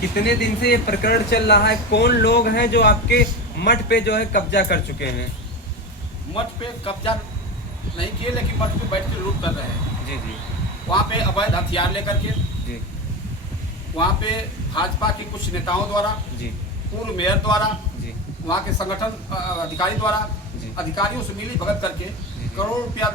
कितने दिन से ये प्रकरण चल रहा है? कौन लोग हैं जो आपके मठ पे जो है कब्जा कर चुके हैं? मठ पे कब्जा नहीं किए, लेकिन मठ पे बैठ के लूट कर रहे हैं। जी जी वहाँ पे अवैध हथियार लेकर के, जी वहाँ पे भाजपा के कुछ नेताओं द्वारा, जी पूर्व मेयर द्वारा, जी वहाँ के संगठन अधिकारी द्वारा, जी। अधिकारियों से मिली भगत करके जी। करोड़ों रुपया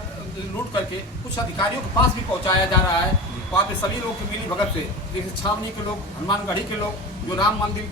लूट करके कुछ अधिकारियों के पास भी पहुँचाया जा रहा है। वहाँ पे सभी लोग की मिली भगत से, जैसे छावनी के लोग, हनुमानगढ़ी के लोग, जो राम मंदिर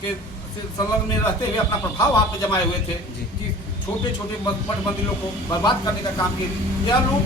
के संलग्न में रहते हुए अपना प्रभाव वहाँ पे जमाए हुए थे जी। कि छोटे छोटे मठ मंदिरों को बर्बाद करने का काम किए। यह लूट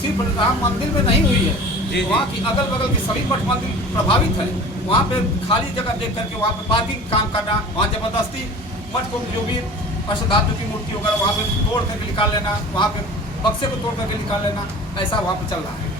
सिर्फ राम मंदिर में नहीं हुई है, जी। वहाँ की अगल बगल के सभी मठ मंदिर प्रभावित है। वहाँ पे खाली जगह देख करके वहाँ पे पार्किंग काम करना, वहाँ जबरदस्ती मठ को जो भी अष्टधातु की मूर्ति वगैरह वहाँ पे तोड़ करके निकाल लेना, वहाँ पे बक्से को तोड़ करके निकाल लेना, ऐसा वहाँ पे चल रहा है।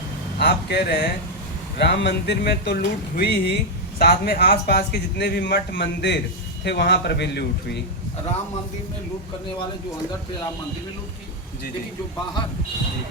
आप कह रहे हैं राम मंदिर में तो लूट हुई ही, साथ में आसपास के जितने भी मठ मंदिर थे वहाँ पर भी लूट हुई। राम मंदिर में लूट करने वाले जो अंदर थे राम मंदिर में लूट की, जी, जी। लेकिन जो बाहर जी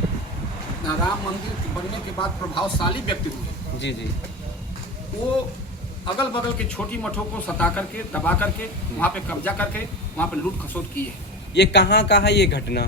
राम मंदिर बनने के बाद प्रभावशाली व्यक्ति हुए, जी जी वो अगल बगल के छोटी मठों को सता करके, दबा करके, वहाँ पे कब्जा करके वहाँ पे लूट खसोट की है। ये कहाँ का है ये घटना?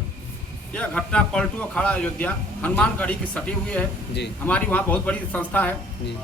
यह घटना पलटू अखाड़ा अयोध्या हनुमानगढ़ी की सटी हुई है। जी हमारी वहाँ बहुत बड़ी संस्था है। जी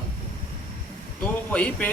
तो वहीं पे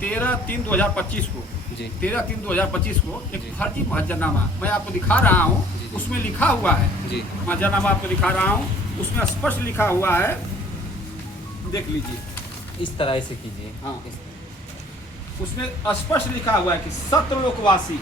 13/3/2025 को जी 13/3/2025 को जी। एक फर्जी महजरनामा मैं आपको दिखा रहा हूँ, जी, जी। उसमें लिखा हुआ है, जी महजरनामा आपको दिखा रहा हूँ, उसमें स्पष्ट लिखा हुआ है, देख लीजिए। इस तरह से कीजिए। हाँ, उसमें स्पष्ट लिखा हुआ है कि सत्यलोकवासी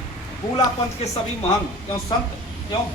बूला पंथ के सभी महंत एवं संत एवं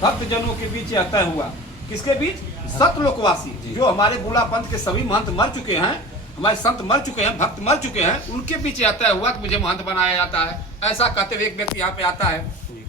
भक्तजनों के बीच यह तय हुआ। किसके बीच? सत्यलोकवासी, जी। जो हमारे बूला पंथ के सभी महंत मर चुके हैं, हमारे संत मर चुके हैं, भक्त मर चुके हैं, उनके बीच यह तय हुआ कि मुझे महंत बनाया जाता है। ऐसा कहते हुए एक व्यक्ति यहाँ पे आता है, जी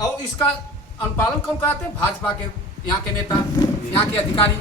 और इसका अनुपालन कौन कराते हैं? भाजपा के यहाँ के नेता, यहाँ के अधिकारी।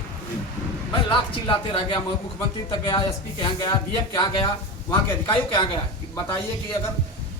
मैं लाख चिल्लाते रह गया, मुख्यमंत्री तक गया, एसपी के यहाँ गया, डीएम के यहाँ गया, वहाँ के अधिकारियों के यहाँ गया कि बताइए कि अगर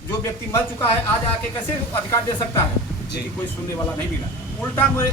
जो व्यक्ति मर चुका है आज आके कैसे अधिकार दे सकता है? जी। कोई सुनने वाला नहीं मिला। उल्टा मेरे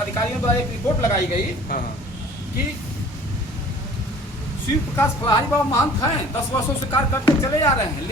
अधिकारियों द्वारा एक रिपोर्ट लगाई गई हाँ हाँ कि शिव प्रकाश फलाहारी बाबा महंत हैं, 10 वर्षों से कार्य करते चले जा रहे हैं,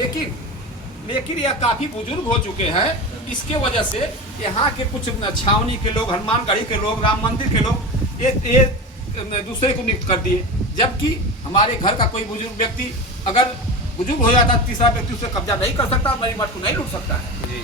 लेकिन यह काफी बुजुर्ग हो चुके हैं। इसके वजह से यहाँ के कुछ छावनी के लोग, हनुमानगढ़ी के लोग, राम मंदिर के लोग ये दूसरे को नियुक्त कर दिए, जबकि हमारे घर का कोई बुजुर्ग व्यक्ति अगर बुजुर्ग हो जाता, तीसरा व्यक्ति उससे कब्जा नहीं कर सकता, मेरी मठ को नहीं लूट सकता है। जी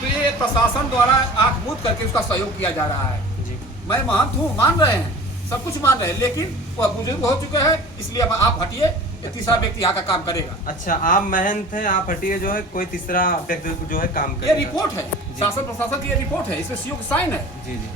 तो ये प्रशासन द्वारा आंख मूंद करके उसका सहयोग किया जा रहा है। जी मैं महंत हूँ, मान रहे हैं, सब कुछ मान रहे हैं, लेकिन वह बुजुर्ग हो चुके हैं, इसलिए अब आप हटिए, तीसरा व्यक्ति यहाँ का काम करेगा। अच्छा, आप महंत हैं, आप हटिए, जो है कोई तीसरा व्यक्ति जो है काम ये करेगा। रिपोर्ट है, शासन प्रशासन की ये रिपोर्ट है, इसमें सीओ का साइन है। जी जी।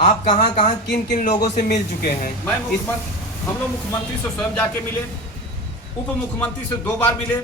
आप कहाँ किन किन लोगों से मिल चुके हैं? मैं हम लोग मुख्यमंत्री से स्वयं जाके मिले, उप मुख्यमंत्री से 2 बार मिले,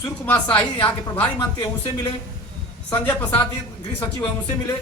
सूर्य कुमार शाही यहाँ के प्रभारी मंत्री हैं उनसे मिले, संजय प्रसाद गृह सचिव हैं उनसे मिले,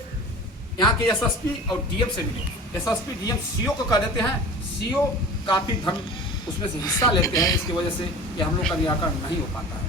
यहाँ के एसएसपी और डीएम से मिले। एसएसपी डीएम सीओ को कह देते हैं, सीओ काफी धन उसमें से हिस्सा लेते हैं, इसकी वजह से कि हम लोग का निराकरण नहीं हो पाता है।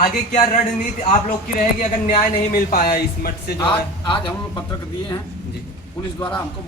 आगे क्या रणनीति आप लोग की रहेगी अगर न्याय नहीं मिल पाया इस मठ से जो है? आज हम लोग पत्रक दिए हैं, जी पुलिस द्वारा हमको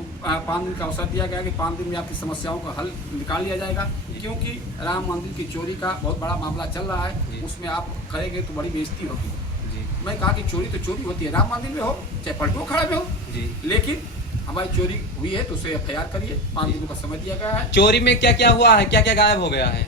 5 दिन का अवसर दिया गया कि 5 दिन में आपकी समस्याओं का हल निकाल लिया जाएगा, क्योंकि राम मंदिर की चोरी का बहुत बड़ा मामला चल रहा है, उसमें आप करेंगे तो बड़ी बेइज्जती होगी। जी मैं कहा कि चोरी तो चोरी होती है, राम मंदिर में हो चाहे पलटू खड़ा में हो, जी। लेकिन हमारी चोरी हुई है तो उसे एफआईआर करिए, 5 दिनों का समय दिया गया है। चोरी में क्या क्या हुआ है, क्या क्या गायब हो गया है?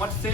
मठ से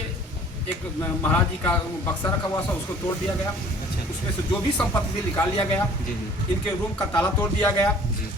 एक महाराज जी का बक्सा रखा हुआ था, उसको तोड़ दिया गया। अच्छा उसमें से जो भी संपत्ति थी निकाल लिया गया। जी जी इनके रूम का ताला तोड़ दिया गया। जी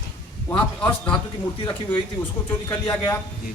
वहाँ पे अष्ट धातु की मूर्ति रखी हुई थी, उसको चोरी कर लिया गया। जी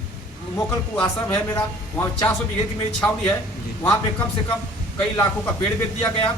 मोकलपुर आश्रम है मेरा, वहाँ 400 बीघे की मेरी छावनी है, जी। वहाँ पे कम से कम कई लाखों का पेड़ बेच दिया गया।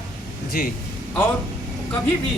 जी। और कभी भी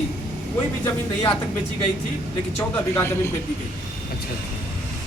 कोई भी जमीन नहीं आज तक बेची गई थी, लेकिन 14 बीघा जमीन बेच दी गई। अच्छा,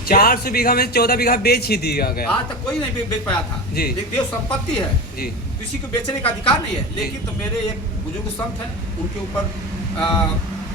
400 बीघा में 14 बीघा बेच ही दिया गया। आज तक कोई नहीं बेच पाया था। जी। एक देव संपत्ति है, जी किसी को बेचने का अधिकार नहीं है, लेकिन तो मेरे एक बुजुर्ग संत हैं, उनके ऊपर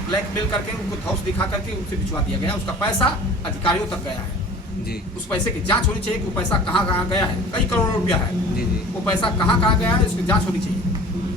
ब्लैकमेल करके उनको धौस दिखा करके उनसे भिजवा दिया गया। उसका पैसा अधिकारियों तक गया है। जी उस पैसे की जांच होनी चाहिए कि वो पैसा कहाँ कहाँ गया है, कई करोड़ रुपया है। जी जी वो पैसा कहाँ कहाँ गया है, उसकी जांच होनी चाहिए।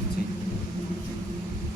जी।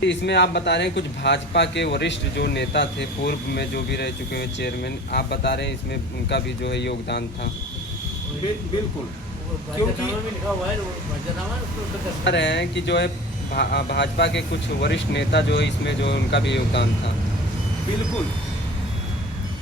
इसमें आप बता रहे हैं कुछ भाजपा के वरिष्ठ जो नेता थे, पूर्व में जो भी रह चुके हैं चेयरमैन, आप बता रहे हैं इसमें उनका भी जो है योगदान था। बिल्कुल, भाजपा में भी लिखा हुआ है, भाजपा में उसको तो कह रहे हैं कि जो है भाजपा के कुछ वरिष्ठ नेता जो है इसमें जो उनका भी योगदान था। बिल्कुल।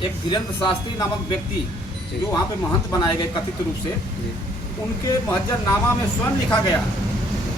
एक धीरेन्द्र शास्त्री नामक व्यक्ति जी। जो वहाँ पे महंत बनाए गए कथित रूप से, जी उनके महजरनामा में स्वयं लिखा गया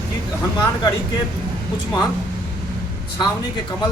कि हनुमानगढ़ी के कुछ महंत छावनी के कमल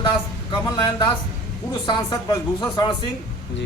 नयन दास, पूर्व सांसद ब्रजभूषण शरण सिंह, जी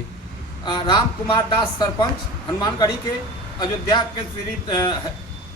राम कुमार दास सरपंच हनुमानगढ़ी के, अयोध्या के श्री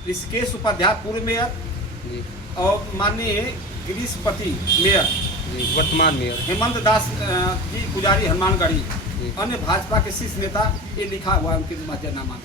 ऋषिकेश उपाध्याय पूर्व मेयर जी और माननीय गिरीशपति मेयर, जी वर्तमान मेयर। हेमंत दास जी पुजारी हनुमानगढ़ी, जी। अन्य भाजपा के शीर्ष नेता, ये लिखा हुआ है उनके महजरनामा में।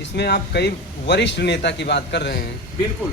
इसमें आप कई वरिष्ठ नेता की बात कर रहे हैं। बिल्कुल,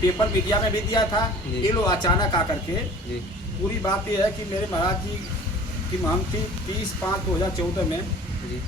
पेपर मीडिया में भी दिया था। जी। ये लोग अचानक आकर के, जी पूरी बात यह है कि मेरे महाराज जी की महंती 30/5/2014 में जी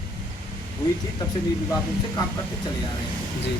हुई थी, तब से निर्विवाद रूप से काम करते चले जा रहे हैं। जी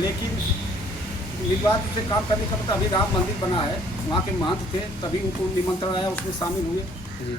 लेकिन निर्विवाद रूप से काम करने का मतलब अभी राम मंदिर बना है, वहाँ के महंत थे, तभी उनको निमंत्रण आया, उसमें शामिल हुए। जी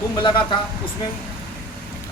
कुंभ लगा था, उसमें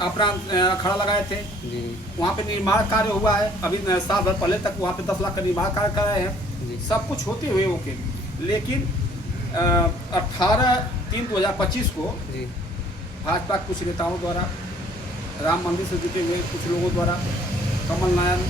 अपना अखाड़ा लगाए थे। जी वहाँ पे निर्माण कार्य हुआ है, अभी साल भर पहले तक वहाँ पे 10 लाख का निर्माण कार्य कराए हैं। जी सब कुछ होते हुए ओके, लेकिन 18/3/2025 को जी भाजपा के कुछ नेताओं द्वारा, राम मंदिर से जुटे हुए कुछ लोगों द्वारा, कमल नयन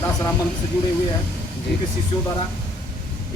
दास राम मंदिर से जुड़े हुए हैं, जी। उनके शिष्यों द्वारा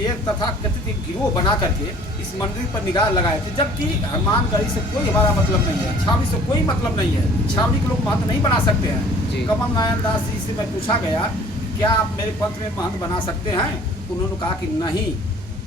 एक तथाकथित एक गिरोह बना करके इस मंदिर पर निगाह लगाए थे, जबकि हनुमानगढ़ी से कोई हमारा मतलब नहीं है, छावनी से कोई मतलब नहीं है। छावनी के लोग महंत नहीं बना सकते हैं। जी। कमल नयन दास जी से मैं पूछा गया, क्या आप मेरे पंथ में महंत बना सकते हैं? उन्होंने कहा कि नहीं,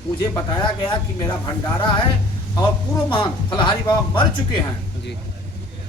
मुझे बताया गया कि मेरा भंडारा है और पूर्व महंत फलहारी बाबा मर चुके हैं, जी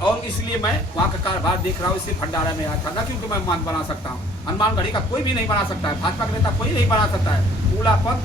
और इसलिए मैं वहाँ का कारोबार देख रहा हूँ, इससे भंडारा में आया था, न क्योंकि मैं महंत बना सकता हूँ। हनुमानगढ़ी का कोई भी नहीं बना सकता है, भाजपा का नेता कोई नहीं बना सकता है। पूरा पंथ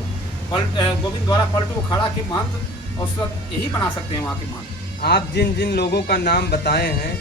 गोविंद द्वारा पलटू अखाड़ा के महंत और सब यही बना सकते हैं वहाँ के महंत। आप जिन जिन लोगों का नाम बताए हैं,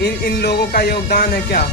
इन लोगों का योगदान है क्या?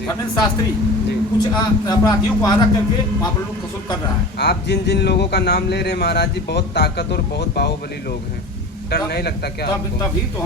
धर्मेंद्र शास्त्री जी। कुछ अपराधियों को आधा करके वहाँ पर लूट खसोट कर रहा है। आप जिन जिन लोगों का नाम ले रहे हैं महाराज जी, बहुत ताकत और बहुत बाहुबली लोग हैं। डर नहीं लगता क्या आपको? तभी तो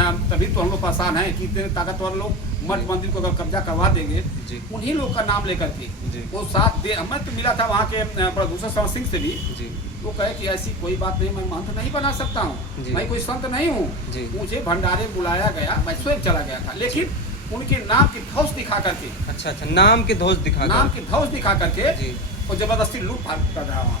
हम लोग परेशान हैं कि इतने ताकतवर लोग मठ मंदिर को अगर कब्जा करवा देंगे, जी उन्हीं लोग का नाम लेकर के जी वो साथ दे। मैं तो मिला था वहाँ के प्रभूषण शरण सिंह से भी, जी वो कहे कि ऐसी कोई बात नहीं, मैं महंत नहीं बना सकता हूँ, जी। मैं कोई संत नहीं हूँ। जी। मुझे भंडारे बुलाया गया, मैं स्वयं चला गया था, लेकिन उनके नाम की धौस दिखा करके, अच्छा अच्छा, नाम के धौस दिखा नाम कर। की धौस दिखा करके जी वो जबरदस्ती लूटपाट कर रहा वहाँ।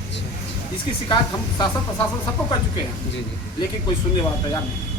अच्छा अच्छा इसकी शिकायत हम शासन प्रशासन सबको कर चुके हैं, जी जी लेकिन कोई सुनने वाला तैयार नहीं।